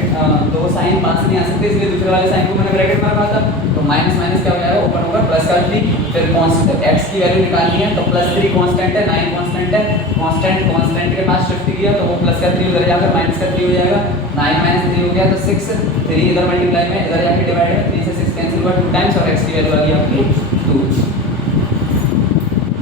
दो साइन पास नहीं आ सकते, इसलिए दूसरे वाले साइन को मैंने ब्रैकेट में रखा था, तो माइनस माइनस क्या हो जाएगा ऊपर होगा प्लस का 3। फिर कांस्टेंट x की वैल्यू निकालनी है तो +3 कांस्टेंट है, 9 कांस्टेंट है, कांस्टेंट के पास शिफ्ट किया तो वो प्लस का 3 उधर जाकर माइनस का 3 हो जाएगा। 9 - 3 हो गया तो 6, 3 इधर मल्टीप्लाई में, इधर जाके डिवाइड में, 3 से 6 कैंसिल हुआ 2 टाइम्स और x की वैल्यू आ गई आपकी 2।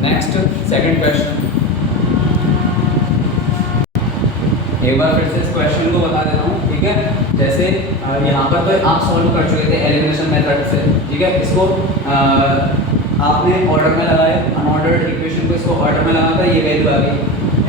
नेक्स्ट सेकंड क्वेश्चन, एक बार फिर से इस क्वेश्चन को बता देता हूँ। ठीक है, जैसे यहाँ पर तो आप सॉल्व कर चुके थे एलिमिनेशन मेथड से। ठीक है, इसको आपने ऑर्डर में लगाया, अनऑर्डर्ड इक्वेशन को इसको ऑर्डर में लगाकर ये वैल्यू आ गई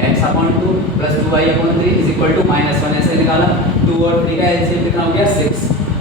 x/2 + 2y/3 is equal to -1 ऐसे निकाला। 2 और 3 का एलसीएम कितना हो गया 6।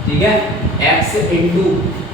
ठीक है, x इंटू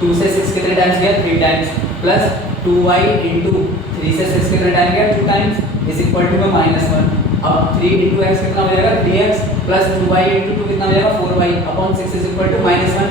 2 से 6 कितने टाइम्स गया 3 टाइम्स, प्लस 2y इंटू 3 से 6 कितने टाइम गया 2 टाइम्स इज इक्वल टू -1। अब 3 इंटू x कितना हो जाएगा 3x प्लस 2y इंटू 2 कितना हो जाएगा 4y/6 इज इक्वल टू -1।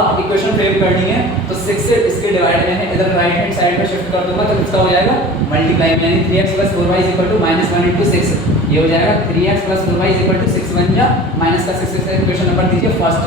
अब इक्वेशन फ्रेम करनी है तो 6 से इसके डिवाइड में है, इधर राइट हैंड साइड में शिफ्ट कर दूंगा तो किसका हो जाएगा मल्टीप्लाई में, यानी 3x + 4y is equal to -1 into 6। ये हो जाएगा 3x + 4y is equal to 6 बन जा माइनस का 6 से इक्वेशन नंबर दीजिए first.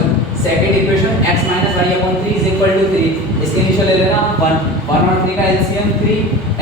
Second equation x - y/3 is equal to 3, इसके इनिशियल ले लेना 1 और 3 का एलसीएम 3,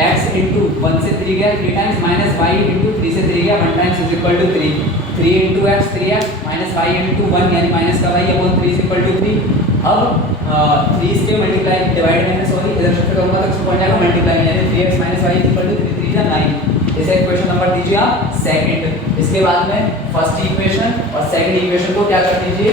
x इंटू 1 से 3 गया 3 टाइम्स माइनस y इंटू 3 से 3 गया 1 times is equal to 3। 3 into x 3x minus y into 1 यानी माइनस का y/3 इज इक्वल टू 3। अब 3 के मल्टीप्लाई डिवाइड में सॉरी इधर शिफ्ट करूंगा तो इसको पड़ जाएगा मल्टीप्लाई में, यानी 3x minus y is equal to 3 3 9। इसे इक्वेशन नंबर दीजिए आप सेकंड। इसके बाद में फर्स्ट इक्वेशन और सेकंड इक्वेशन को क्या कर दीजिए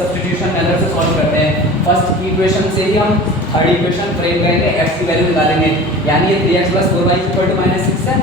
सब्स्टिट्यूशन मेथड से सॉल्व करते हैं। फर्स्ट इक्वेशन से ही हम थर्ड इक्वेशन फ्रेम करेंगे, x की वैल्यू निकालेंगे, यानी ये 3x + 4y is equal to -6 है।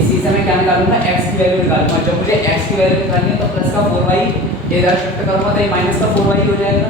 इसी से मैं क्या निकालूंगा x की वैल्यू निकालूंगा। जब मुझे x की वैल्यू निकालनी है तो प्लस का 4y इधर शिफ्ट करूंगा तो ये माइनस का 4y हो जाएगा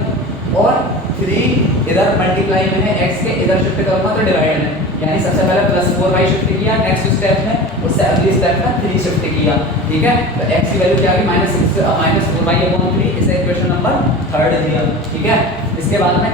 और 3 इधर मल्टीप्लाई में है, x के इधर शिफ्ट करूंगा तो डिवाइड में, यानी सबसे पहले प्लस 4y शिफ्ट किया, नेक्स्ट स्टेप में उससे अगली स्टेप में 3 शिफ्ट किया। ठीक है, तो x की वैल्यू क्या आ गई -4y/3, इसे इक्वेशन नंबर थर्ड दिया। ठीक है, इसके बाद में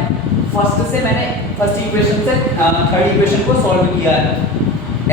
फर्स्ट से मैंने फर्स्ट इक्वेशन से थर्ड इक्वेशन को सॉल्व किया है।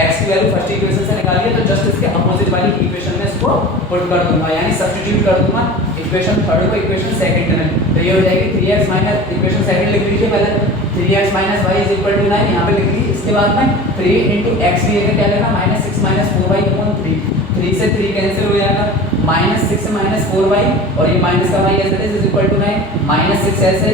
x की वैल्यू फर्स्ट इक्वेशन से निकाली है तो जस्ट इसके अपोजिट वाली इक्वेशन में इसको पुट कर दूंगा, यानी सब्स्टिट्यूट कर दूंगा इक्वेशन थर्ड को इक्वेशन सेकंड में। तो ये हो जाएगी 3x माइनस इक्वेशन सेकंड लिख लीजिए पहले, 3x minus y is equal to 9 यहाँ पे लिख ली। इसके बाद में 3 इंटू एक्स लिए क्या लेना -6 - 4y/3, 3 से 3 कैंसिल हो जाएगा, -6 - 4y और ये माइनस का y ऐसे इज इक्वल टू 9, -6 ऐसे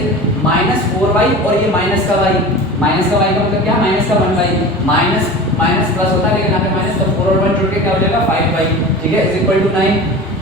-4y और ये माइनस का y का मतलब क्या माइनस का 1y, माइनस प्लस होता है लेकिन यहाँ पे माइनस, तो 4 और 1 जोड़ के क्या हो जाएगा 5y। ठीक है, इज इक्वल टू 9।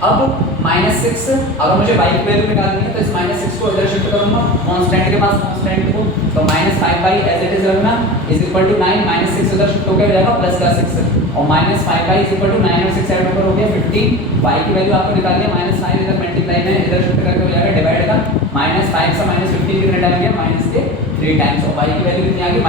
अब -6 अगर मुझे y की वैल्यू निकालनी है तो इस -6 को इधर शिफ्ट करूंगा कांस्टेंट के पास कांस्टेंट को, तो -5 एज इट इज रखना इज इक्वल टू 9, -6 इधर शिफ्ट हो गया प्लस का 6 और -5 इज इक्वल टू 9 और 6 ऐड होकर हो गया 15। y की वैल्यू आपको निकालनी है -5 इधर मल्टीप्लाई में इधर शिफ्ट करके हो जाएगा डिवाइड का -5 से -15 कितने टाइम गया माइनस के 3 टाइम्स और y की वैल्यू कितनी आ गई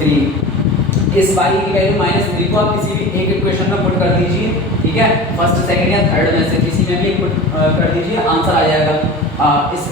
-3। इस y की वैल्यू -3 को आप किसी भी एक इक्वेशन में पुट कर दीजिए, ठीक है, फर्स्ट सेकंड या थर्ड में से किसी में भी पुट कर दीजिए, आंसर आ जाएगा। इस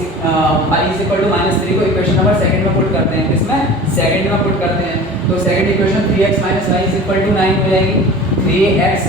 y इज इक्वल टू -3 को इक्वेशन नंबर सेकंड में पुट करते हैं, किसमें सेकंड में पुट करते हैं, तो second equation 3x y is equal to 9 हो जाएगी। 3x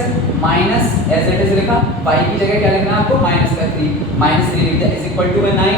minus as it is लिखा, y की जगह क्या लिखना है आपको -3 लिख दिया इज इक्वल टू 9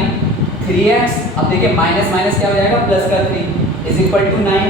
3x। अब देखिए माइनस माइनस क्या हो जाएगा प्लस का 3 इज इक्वल टू 9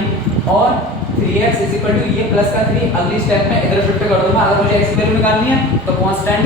और 3x इज इक्वल टू ये प्लस का 3 अगली स्टेप में इधर शिफ्ट कर दूंगा। अगर मुझे x की वैल्यू निकालनी है तो कांस्टेंट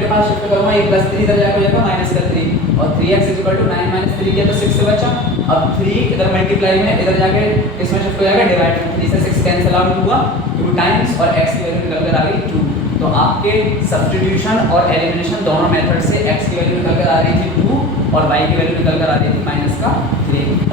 के पास शिफ्ट करूंगा, ये प्लस 3 इधर जाकर हो जाएगा माइनस का 3 और 3x is equal to 9 minus 3 किया तो 6 से बचा। अब 3 इधर मल्टीप्लाई में इधर जाके इसमें शिफ्ट हो जाएगा डिवाइड में, 3 से 6 कैंसिल आउट हुआ 2 टाइम्स और x की वैल्यू निकल कर आ गई 2। तो आपके सब्स्टिट्यूशन और एलिमिनेशन दोनों मेथड से x की वैल्यू निकल कर आ रही थी 2 और y की वैल्यू निकल कर आ रही थी -3।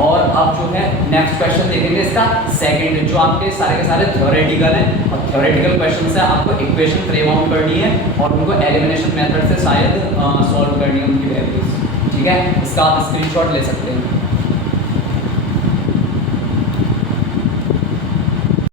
और अब जो है नेक्स्ट क्वेश्चन देखेंगे इसका सेकंड, जो आपके सारे के सारे थ्योरेटिकल हैं और थ्योरेटिकल क्वेश्चन से आपको इक्वेशन फ्रेम आउट करनी है और उनको एलिमिनेशन मेथड से शायद सॉल्व करनी है उनकी वैल्यूज, ठीक है। इसका आप स्क्रीनशॉट ले सकते हैं।